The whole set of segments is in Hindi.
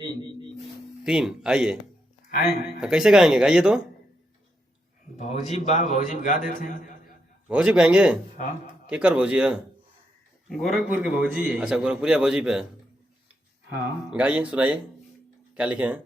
तीन आइए। आए हाँ, कैसे गाएंगे गाइए तो। भौजी गा देते हैं। भौजी गाएंगे। हाँ, केकर भौजी है। गोरखपुर के भौजी है। अच्छा गोरखपुरिया भौजी पे। हाँ, गाइए सुनाइए क्या लिखे हैं।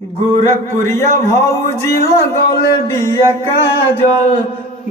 गोरखपुरिया भौजी लगौले बिया काजल,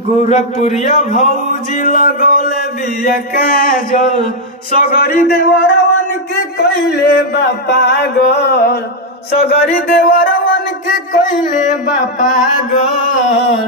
गोरखपुरिया भौजी लगौले बिया काजल, सगरी देवरवन के कइले बा पागल, सगरी देवरवन के कइले बा पागल,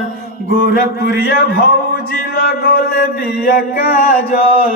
गोरखपुरिया भौजी लगौले बिया काजल।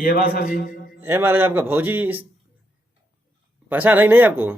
ये बात सर जी। ए महाराज आपका भौजी पहचान है नहीं आपको।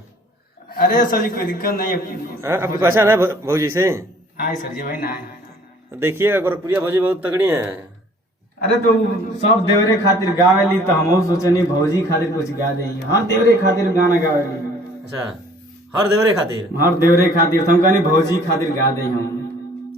अरे सर जी कोई दिक्कत नहीं है। हाँ आपकी पहचान है भौजी से। आए सर जी भाई ना आए। देखिएगा गोरखपुरिया भौजी बहुत तगड़ी है। अरे तो सब देवरे खातिर गावेली तो हम सोचनी भौजी खातिर कुछ गा दे। हाँ देवरे खातिर गाना गावेली। अच्छा हर देवरे खातिर। हर देवरे खातिर तो हम कहनी भौजी खातिर गा दे हम।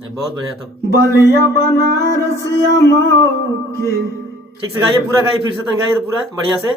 बहुत बढ़िया। तो बलिया बनारसिया मऊ के। ठीक से गाइए पूरा गाइए फिर से तो गाइए तो पूरा बढ़िया से।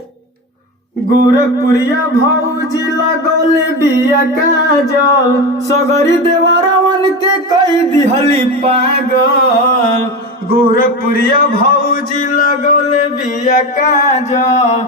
गोरखपुरिया भौजी लगौले बिया काजल, सगरी देवरवन के कई दिहली पागल, गोरखपुरिया भौजी लगौले बिया काजल।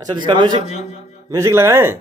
अच्छा तो इसका म्यूजिक लगाएं।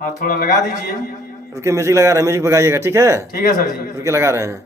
हाँ थोड़ा लगा दीजिए। रुके म्यूजिक लगा रहे हैं। म्यूजिक बगाइएगा ठीक है। ठीक है सर जी। रुके लगा रहे हैं।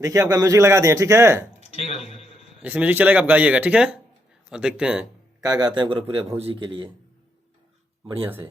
देखिए आपका म्यूजिक लगा दिए ठीक है। ठीक है। जैसे म्यूजिक चलेगा आप गाइएगा ठीक है। और देखते हैं क्या गाते हैं गोरखपुरिया भौजी के लिए बढ़िया से।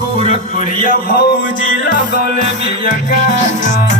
गोरखपुरिया भौजी लगौले बिया काजल,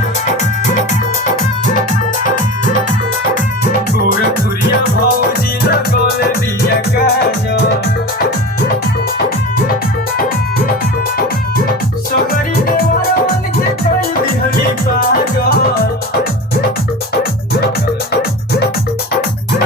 गोरखपुरिया भौजी लगौले बिया काजल, सगरी देवरवन के कई दिहली पागल।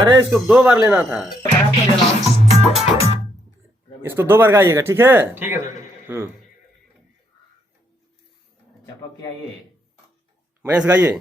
अरे इसको 2 बार लेना था। इसको 2 बार गाइएगा ठीक है। ठीक है सर। चपक के आइए। बढ़िया से गाइए।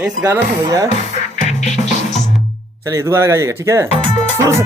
इस गाना था भैया। चलिए दोबारा गाइएगा ठीक है शुरू से।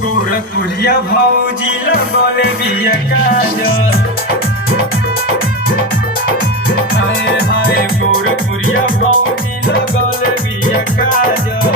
गोरखपुरिया भौजी लगौले बिया काजल, हाय हाय गोरखपुरिया भौजी लगौले बिया काजल,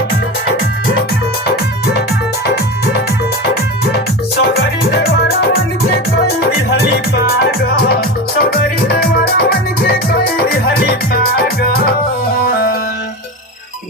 सगरी देवरवन के कई दिहली पागल, सगरी देवरवन के कई दिहली पागल,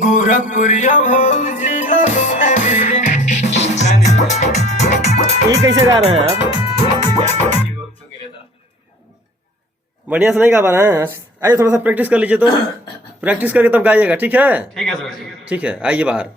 गोरखपुरिया भौजी लगौले बिया। ये कैसे गा रहे हैं आप। बढ़िया से नहीं गा पा रहे हैं। आइए थोड़ा सा प्रैक्टिस कर लीजिए तो। प्रैक्टिस करके तब गाइएगा ठीक है। ठीक है सर जी। ठीक है आइए बाहर।